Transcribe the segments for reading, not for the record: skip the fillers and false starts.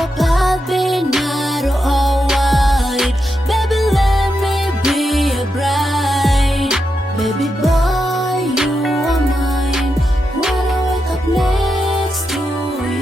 our path be narrow or wide. Baby, let me be your bride. Baby boy, you are mine. Wanna wake up next to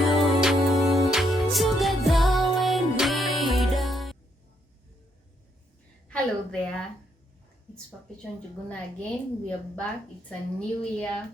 you, together when we die. Hello there, it's Papichon Juguna again. We are back. It's a new year.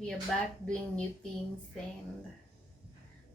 We are back doing new things and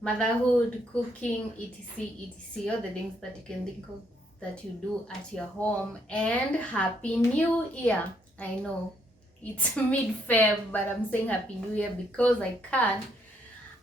motherhood, cooking, etc. All the things that you can think of that you do at your home. And Happy New Year. I know it's mid-Feb, but I'm saying Happy New Year because I can.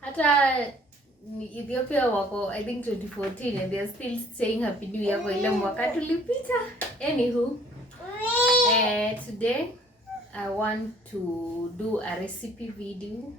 Hata Ethiopia wako, I think 2014, and they're still saying Happy New Year kwa ile mwaka tulipita. Anywho, today I want to do a recipe video.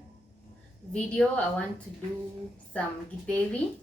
I want to do some Githeri.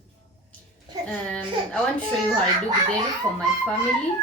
I want to show you how I do Githeri for my family.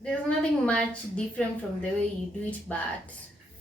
There's nothing much different from the way you do it, but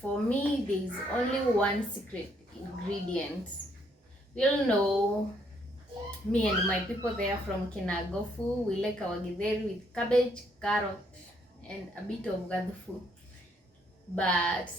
for me there's only one secret ingredient. We all know, me and my people there from Kinagofu, we like our Githeri with cabbage, carrot, and a bit of gadhufu. But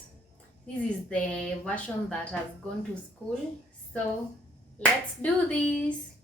this is the version that has gone to school, so let's do this.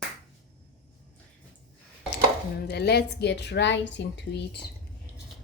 And let's get right into it.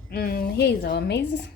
Here is our maize.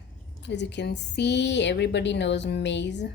As you can see, everybody knows maize,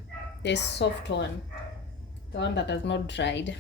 the soft one, the one that has not dried.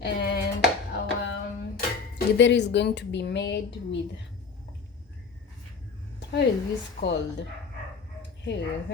And our Githeri is going to be made with, how is this called? Here,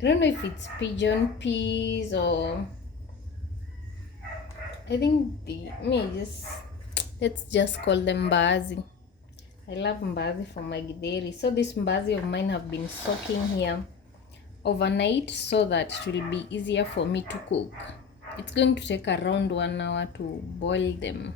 I don't know if it's pigeon peas or I think let's just call them mbaazi. I love mbaazi for my Githeri. So this mbaazi of mine have been soaking here overnight so that it will be easier for me to cook. It's going to take around 1 hour to boil them.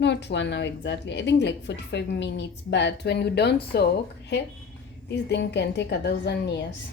Not 1 hour exactly, I think like 45 minutes, but when you don't soak, this thing can take 1,000 years.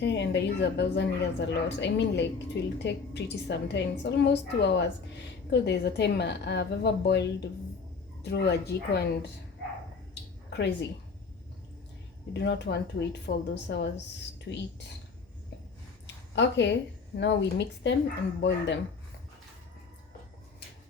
And I use 1,000 years a lot. I mean, like, it will take pretty sometimes, almost 2 hours, because there's a time I've ever boiled through a jiko and crazy. You do not want to wait for those hours to eat. Okay, now we mix them and boil them.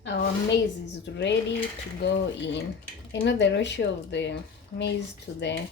Our maize is ready to go in. I know the ratio of the maize to the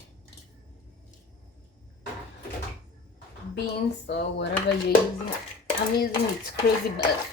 beans or whatever you're using. I'm using it's crazy, but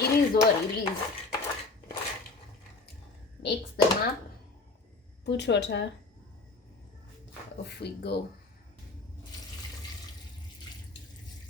it is what it is. Mix them up, put water, off we go.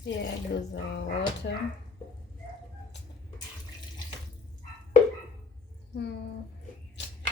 Here goes our water.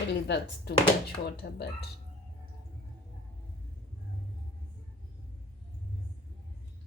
Really, that's too much water, but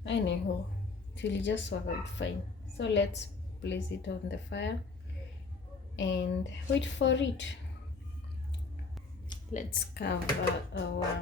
anyhow, it will just work out fine. So let's place it on the fire and wait for it. Let's cover our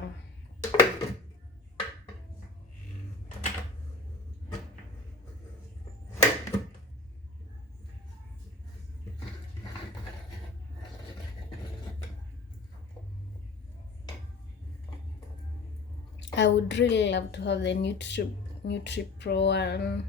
I would really love to have the Nutri Pro one.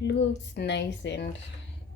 Looks nice and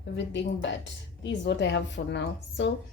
everything, but this is what I have for now. So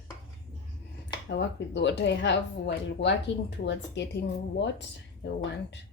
I work with what I have while working towards getting what I want.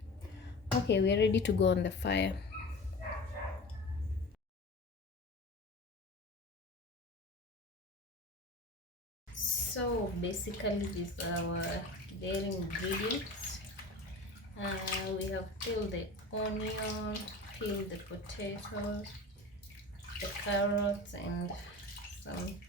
Okay, we're ready to go on the fire. So basically, these are our dairy ingredients. We have peeled the onion, peeled the potatoes, the carrots, and some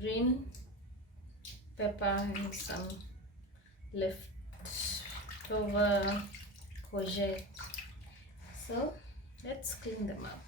green pepper and some leftover courgette. So let's clean them up.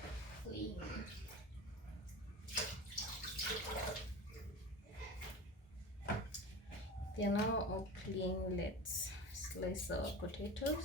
They're now all clean. Let's slice our potatoes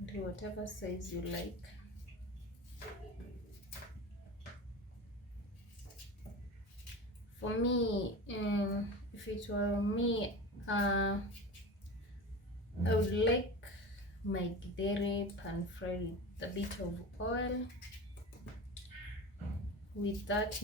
into whatever size you like. For me, if it were me, I would like my githeri pan-fried with a bit of oil, with that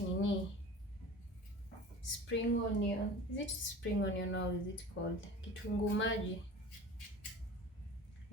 spring onion. Is it spring onion or is it called kitunguu maji?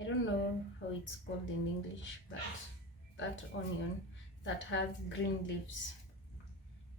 I don't know how it's called in English, but that onion that has green leaves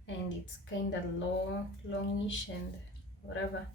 and it's kind of longish and whatever.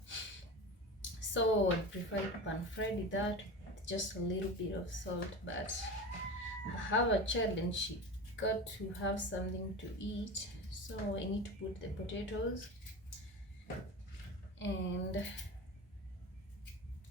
So I'd prefer to pan-fried with that, with just a little bit of salt. But I have a challenge. She got to have something to eat, so I need to put the potatoes. And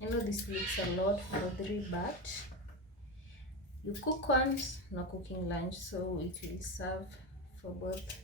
I know this looks a lot for 3, but you cook once, not cooking lunch, so it will serve for both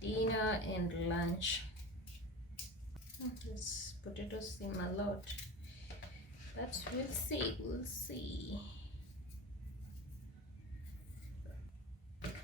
dinner and lunch. This potatoes seem a lot, but we'll see.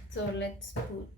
So let's put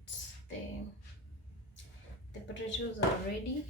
the potatoes are ready.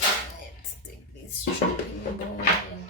Let's take this chopping board and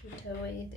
put away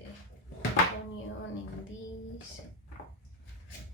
the onion in this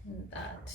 and that.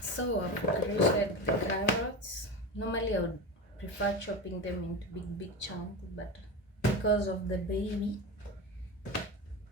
So I've grated the carrots. Normally I would prefer chopping them into big chunks, but because of the baby,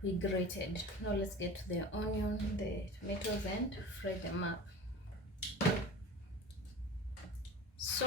we grated. Now let's get to the onion, the tomatoes, and fry them up. So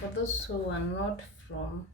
for those who are not from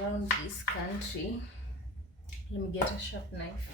around this country, let me get a sharp knife.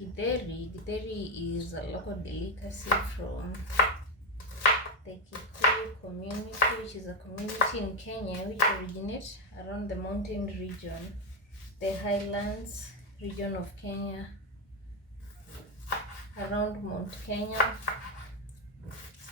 Githeri is a local delicacy from the Kikuyu community, which is a community in Kenya which originates around the mountain region, the highlands region of Kenya, around Mount Kenya.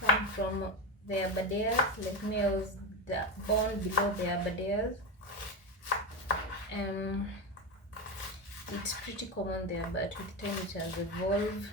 Some from the Aberdares, like me, I was born below the Aberdares. It's pretty common there, but with time it has evolved.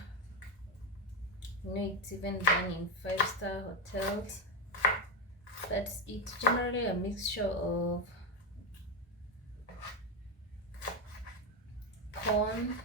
You know, it's even done in 5-star hotels, but it's generally a mixture of corn.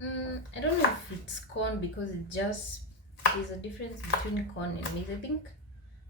I don't know if it's corn because there's a difference between corn and maize. I think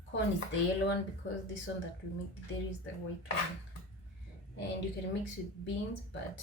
corn is the yellow one because this one that we make there is the white one. And you can mix with beans, but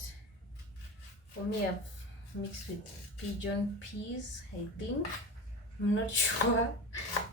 for me I've mixed with pigeon peas, I think. I'm not sure,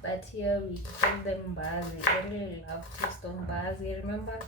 but here we call them mbaazi. I really love taste of mbaazi. I remember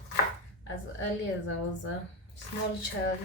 as early as I was a small child,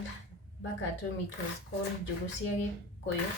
back at home it was called jogosiage koyo.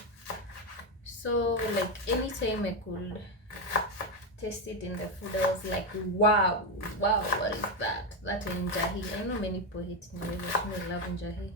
So like anytime I could taste it in the food, I was like, wow, what is that? That and njahi. I know many people hate njahi, but I love njahi.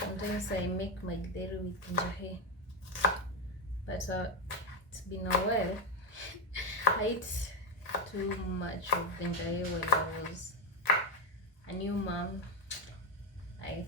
Sometimes I make my githeri with njahi, but it's been a while. I ate too much of the njahi while I was a new mom. I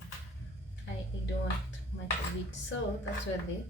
don't want much of it, so that's where the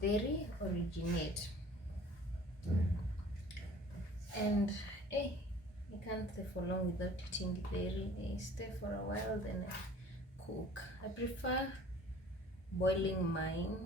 githeri originate. And I can't stay for long without eating githeri. I stay for a while, then I cook. I prefer boiling mine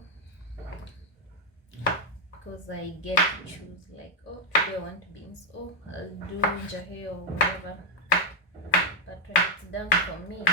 because I get to choose, like, oh, today I want beans, oh, I'll do njahi or whatever. But when it's done for me,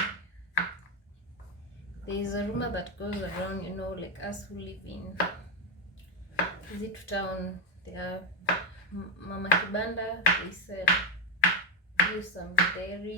there is a rumor that goes around, you know, like us who live in town, there are Mama Kibanda, they said use some githeri,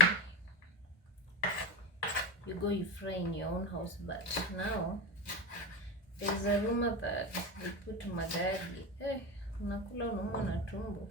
you go, you fry in your own house. But now there's a rumor that they put magadi, unakula unaumwa na tumbo.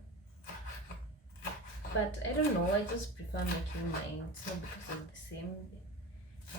But I don't know, I just prefer making mine. It's not because of the same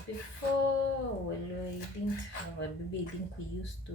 Before, well, we didn't have a baby. I think we used to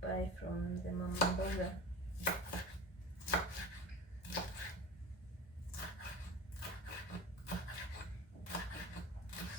buy from the mama mboga.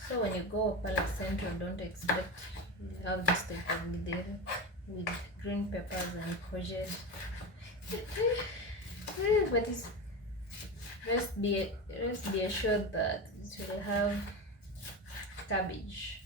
So when you go Pala Central, don't expect you have this type of githeri with green peppers and courgette. But it's rest be assured that it will have cabbage,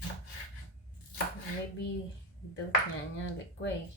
maybe without nyanya. Like why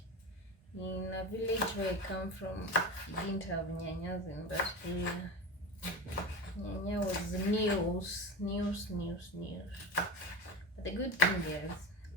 in a village where I come from, we didn't have nyanyas in that area. Nyanya was news. But the good thing is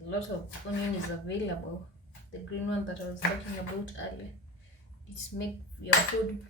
a lot of onion is available. The green one that I was talking about earlier. It's make your food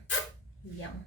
yum.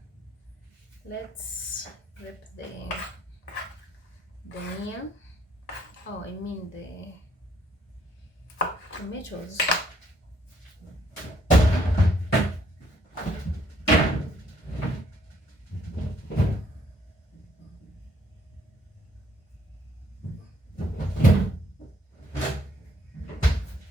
Let's prep the dhania. Oh, I mean the tomatoes.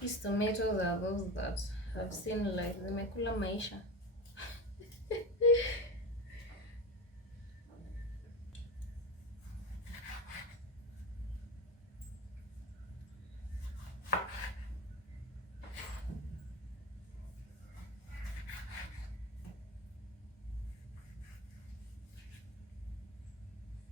These tomatoes are those that have seen life. Zimekula maisha.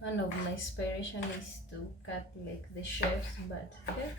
One of my inspiration is to cut like the chefs, but it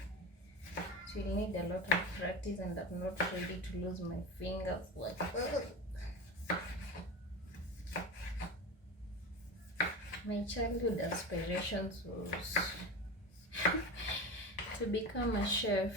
will need a lot of practice, and I'm not ready to lose my fingers like my childhood aspirations was to become a chef.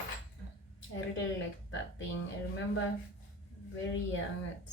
I really liked that thing. I remember very young at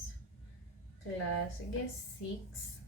class, I guess 6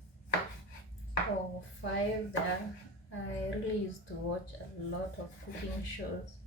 or 5 there, I really used to watch a lot of cooking shows.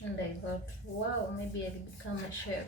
And I thought, wow, maybe I'll become a chef.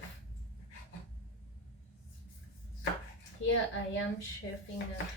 Here I am chefing at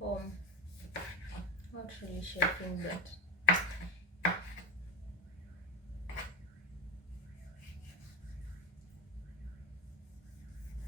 home. Not really chefing, but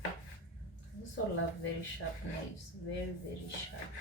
I also love very sharp knives, very sharp.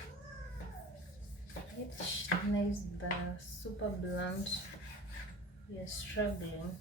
Each knives that are super blunt, we are struggling.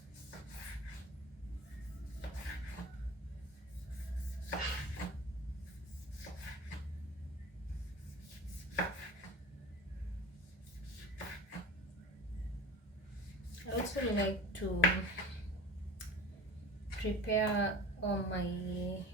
I also like to prepare all my,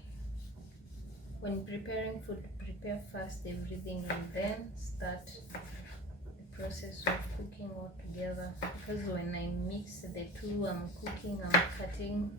when preparing food, prepare first everything and then start the process of cooking all together. Because when I mix the two, I'm cooking, I'm cutting,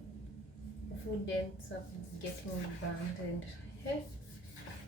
the food ends up getting burnt, and hey,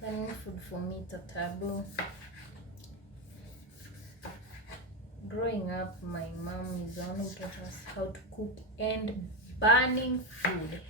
planning food for me is a taboo. Growing up, my mom is the one who taught us how to cook, and burning food.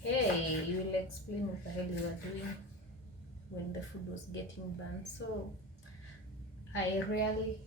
Hey, you will explain what the hell you were doing when the food was getting burned. So I rarely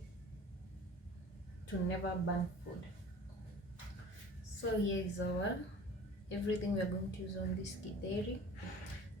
to never burn food. So here is our everything we are going to use on this githeri.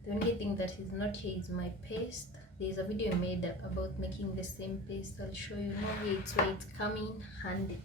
The only thing that is not here is my paste. There's a video I made about making the same paste. I'll show you now. Here it's where it's coming handy.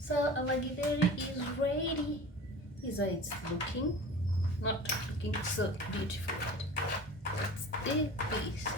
So our githeri is ready. This is how it's looking. Not looking so beautiful. It's the paste.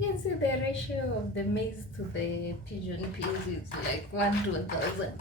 You can see the ratio of the maize to the pigeon peas is like 1 to 1,000.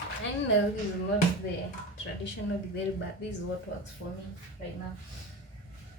I know this is not the traditional githeri, but this is what works for me right now.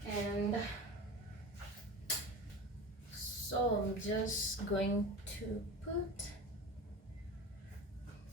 And so I'm just going to put,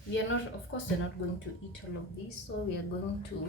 we are not, of course we're not going to eat all of this, so we are going to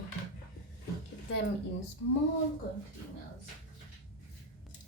keep them in small containers.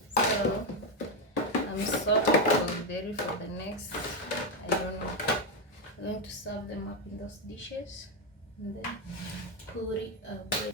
So I'm sorting for Githeri for the next, I don't know, I'm going to serve them up in those dishes and then put it away.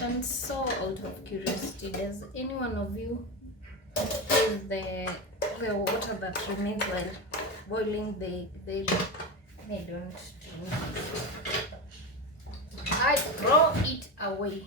And so, out of curiosity, does any one of you use the water that remains while boiling the Githeri? I don't drink it. I throw it away.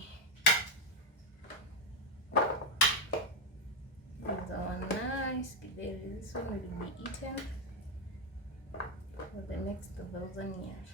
It's our nice Githeri. This one will be eaten for the next 1,000 years.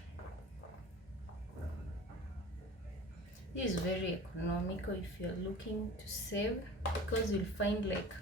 This is very economical if you're looking to save, because you'll find like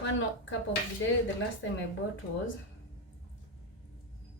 1 cup of Githeri, the last time I bought was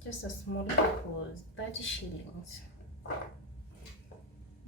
just a small cup, was 30 shillings.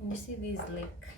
And you see these, like,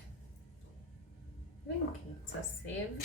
I think it's a save.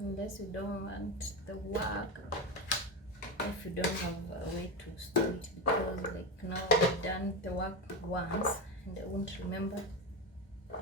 Unless you don't want the work, if you don't have a way to store it, because like now I've done the work once and I won't remember,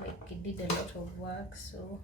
like I did a lot of work, so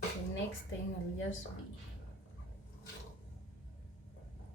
the next time I'll just be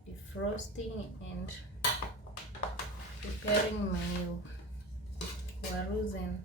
defrosting and preparing my warus and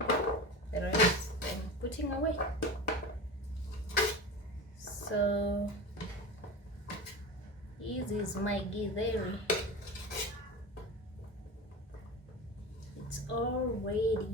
the rest and putting away. So this is my Githeri. It's all ready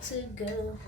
to go.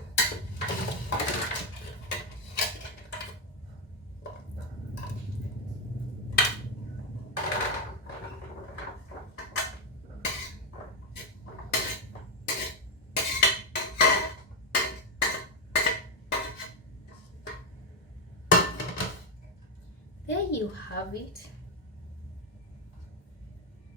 There you have it.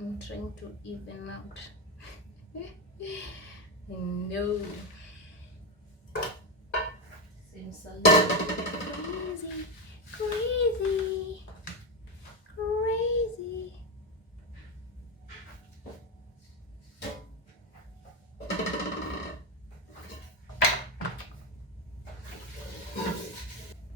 I'm trying to even out. No. Seems a little crazy.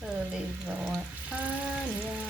So there's our onion.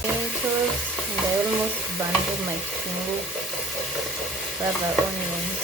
Tomatoes, and I almost bundle my single rather onions.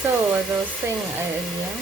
So as I was saying earlier,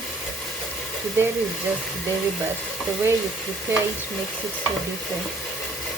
Githeri is just Githeri, but the way you prepare it makes it so different.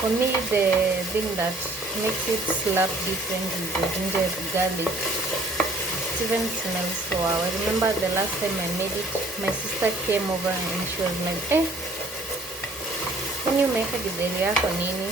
For me, the thing that makes it slap different is the ginger garlic. It even smells so wow. I remember the last time I made it, my sister came over and she was like, "Eh, can you make a Githeri yako nini?"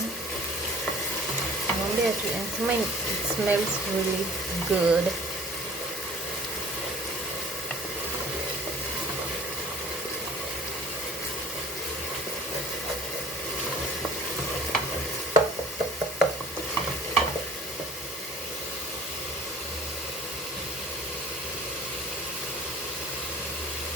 Mwambia tu, and it smells really good.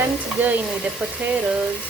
Time to go in with the potatoes,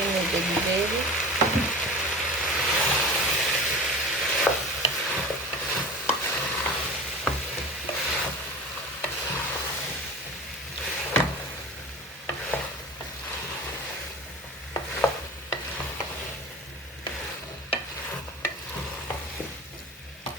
in with the Githeri.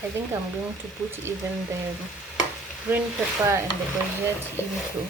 I think I'm going to put even the green pepper and the courgette into.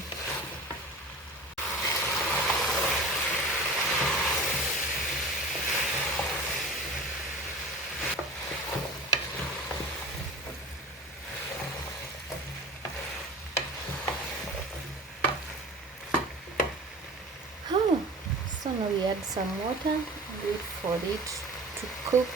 So now we add some water and wait for it to cook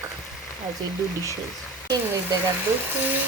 as we do dishes. In with the kabuki.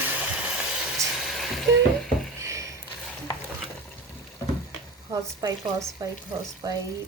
Hosepipe, hosepipe, hosepipe.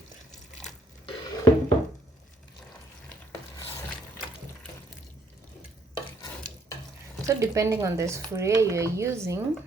So depending on the sufuria you're using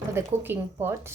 for the cooking pot,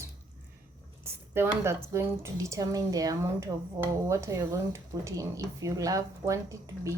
it's the one that's going to determine the amount of water you're going to put in. If you want it to be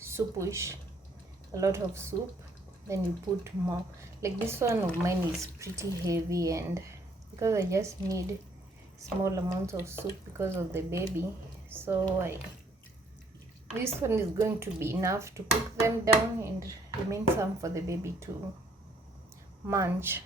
soupish, a lot of soup, then you put more. Like this one of mine is pretty heavy, and because I just need small amounts of soup because of the baby, so this one is going to be enough to cook them down and remain some for the baby to munch.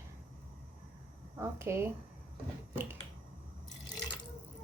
Okay,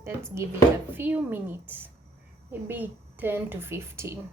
let's give it a few minutes, maybe 10 to 15.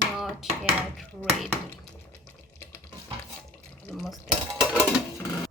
Not yet ready. Almost done.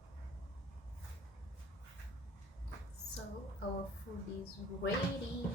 So our food is ready.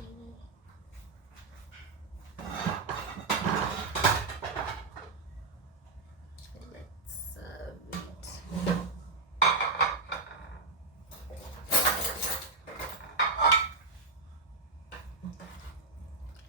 Let's serve it.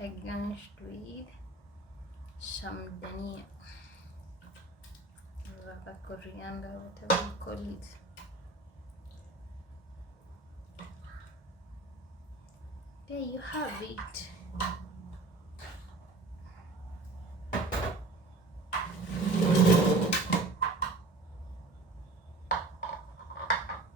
I garnished with some dania, rather coriander, whatever you call it. There you have it.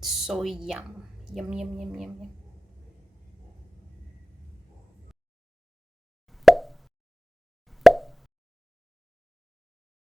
So yum, yum, yum, yum, yum, yum.